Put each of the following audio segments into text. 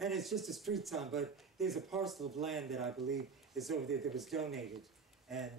And it's just a street sign, but there's a parcel of land that I believe is over there that was donated. And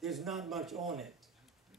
there's not much on it.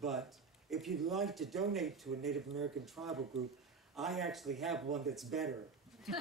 But if you'd like to donate to a Native American tribal group, I actually have one that's better. Can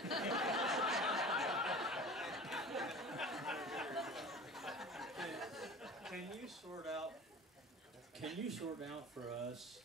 you sort out for us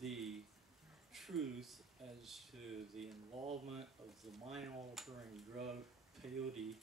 the truth as to the involvement of the mind-altering drug peyote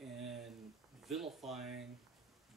in vilifying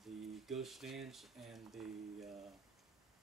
the ghost dance and the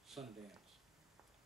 sun dance?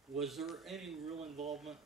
Was there any real involvement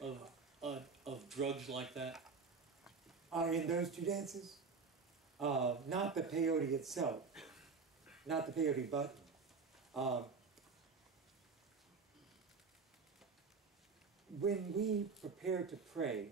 of drugs like that? In those two dances? Not the peyote itself. Not the peyote button. When we prepare to pray,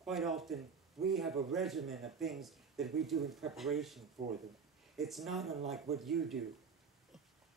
quite often we have a regimen of things that we do in preparation for them. It's not unlike what you do.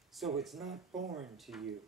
So it's not foreign to you.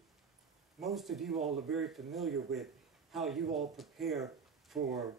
Most of you all are very familiar with how you all prepare for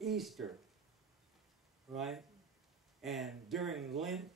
Easter, right? And during Lent,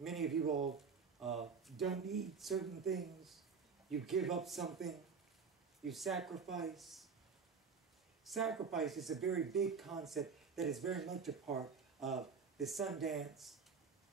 many of you all don't eat certain things. You give up something. You sacrifice. Sacrifice is a very big concept that is very much a part of the sun dance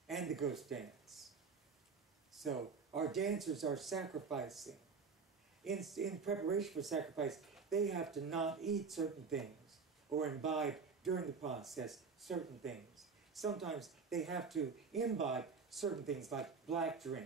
and the ghost dance. So our dancers are sacrificing. In preparation for sacrifice, they have to not eat certain things or imbibe during the process certain things. Sometimes they have to imbibe certain things like black drink.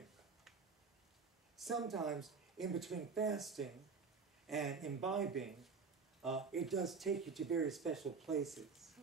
Sometimes in between fasting and imbibing, it does take you to very special places.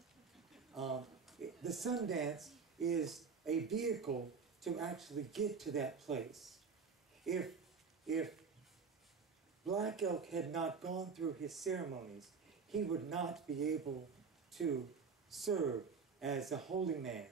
The sun dance is a vehicle to actually get to that place. If Black Elk had not gone through his ceremonies, he would not be able to serve as a holy man,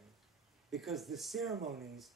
because the ceremonies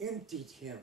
emptied him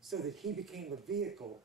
so that he became a vehicle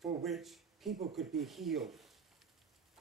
for which people could be healed.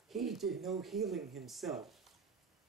He did no healing himself.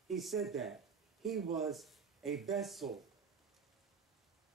He said that. He was a vessel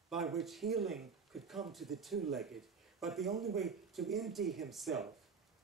by which healing could come to the two-legged. But the only way to empty himself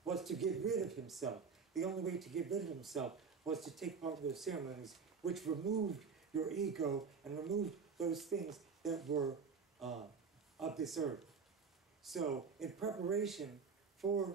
was to get rid of himself. The only way to get rid of himself was to take part in those ceremonies, which removed your ego and removed those things that were of this earth. So in preparation for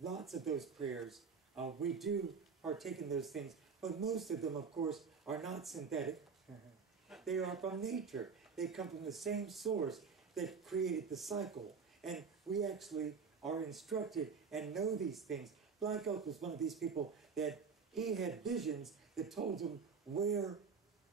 lots of those prayers, we do partake in those things, but most of them, of course, are not synthetic. They are from nature. They come from the same source that created the cycle. And we actually are instructed and know these things. Black Elk was one of these people that he had visions that told him where,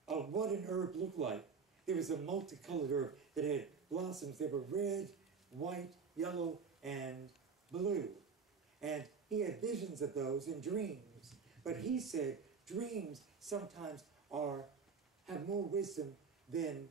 what an herb looked like. There was a multicolored herb that had blossoms that were red, white, yellow, and blue. And he had visions of those in dreams. But he said dreams sometimes have more wisdom than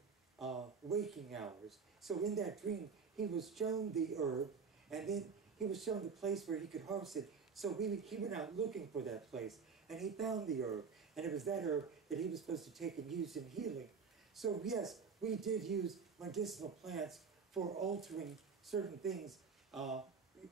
waking hours. So in that dream, he was shown the herb, and then he was shown the place where he could harvest it. So he went out looking for that place, and he found the herb. And it was that herb that he was supposed to take and use in healing. So yes, we did use medicinal plants for altering certain things,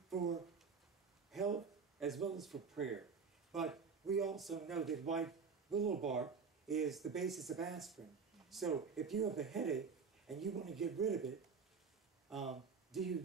for health as well as for prayer. But we also know that white willow bark is the basis of aspirin. So if you have a headache and you want to get rid of it, do you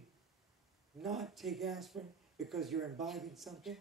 not take aspirin because you're imbibing something?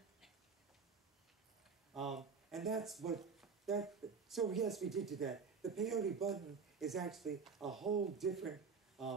And that's what so yes, we did do that. The peyote button is actually a whole different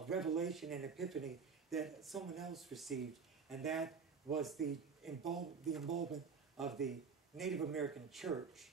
revelation and epiphany that someone else received, and that was the involvement of the Native American Church,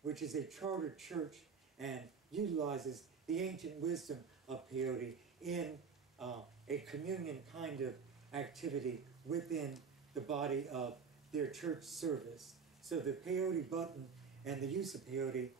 which is a chartered church and utilizes the ancient wisdom of peyote in a communion kind of activity within the body of their church service. So the peyote button and the use of peyote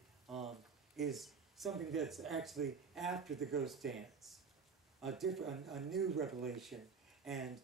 is something that's actually after the ghost dance, a new revelation, and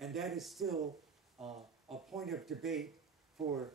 that is still a point point of debate for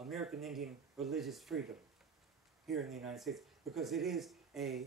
American Indian religious freedom here in the United States, because it is a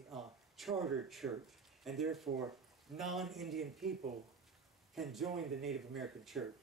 chartered church, and therefore non-Indian people can join the Native American church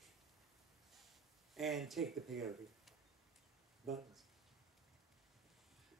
and take the peyote. Buttons.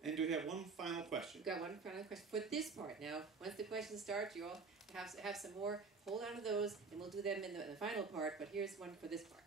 And do we have one final question? We've got one final question for this part. Now, once the questions start, you all have some more. Hold on to those, and we'll do them in the final part, but here's one for this part.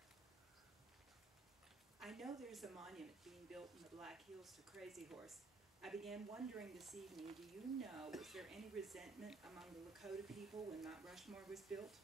I know there's a monument being built in the Black Hills to Crazy Horse. I began wondering this evening, do you know, was there any resentment among the Lakota people when Mount Rushmore was built?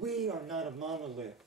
We are not a monolith.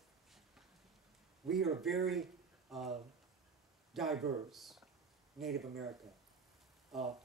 We are very diverse, Native America.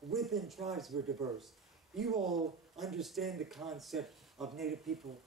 Within tribes, we're diverse. You all understand the concept of Native people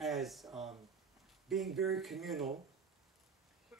as being very communal,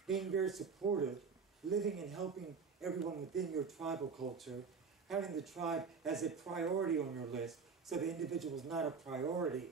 being very supportive, living and helping everyone within your tribal culture, having the tribe as a priority on your list, so the individual is not a priority.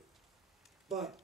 But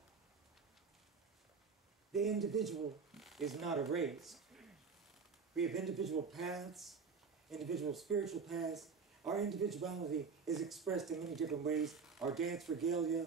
the individual is not a race. We have individual paths, individual spiritual paths. Our individuality is expressed in many different ways. Our dance regalia.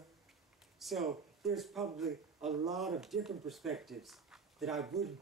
So there's probably a lot of different perspectives that I would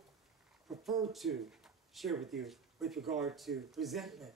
prefer to share with you with regard to resentment.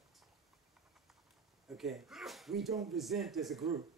Okay, we don't resent as a group.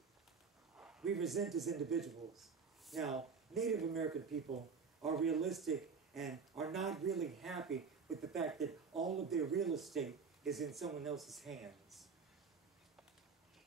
We resent as individuals. Now, Native American people are realistic and are not really happy with the fact that all of their real estate is in someone else's hands.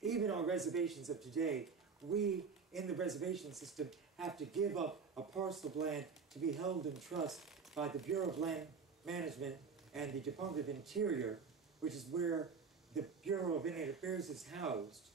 Even on reservations of today, we in the reservation system have to give up a parcel of land to be held in trust by the Bureau of Land Management and the Department of Interior, which is where the Bureau of Indian Affairs is housed,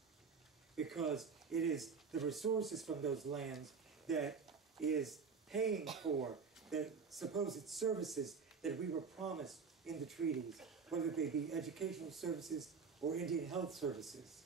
because it is the resources from those lands that is paying for the supposed services that we were promised in the treaties, whether they be educational services or Indian health services.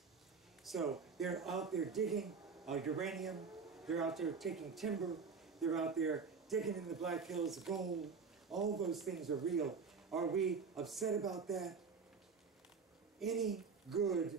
So they're out there digging uranium, they're out there taking timber, they're out there digging in the Black Hills gold. All those things are real. Are we upset about that? Any good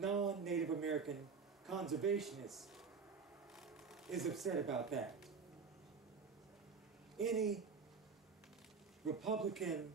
non-Native American conservationist is upset about that. Any Republican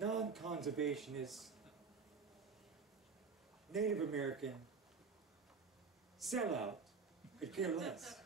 non-conservationist Native American sellout could care less.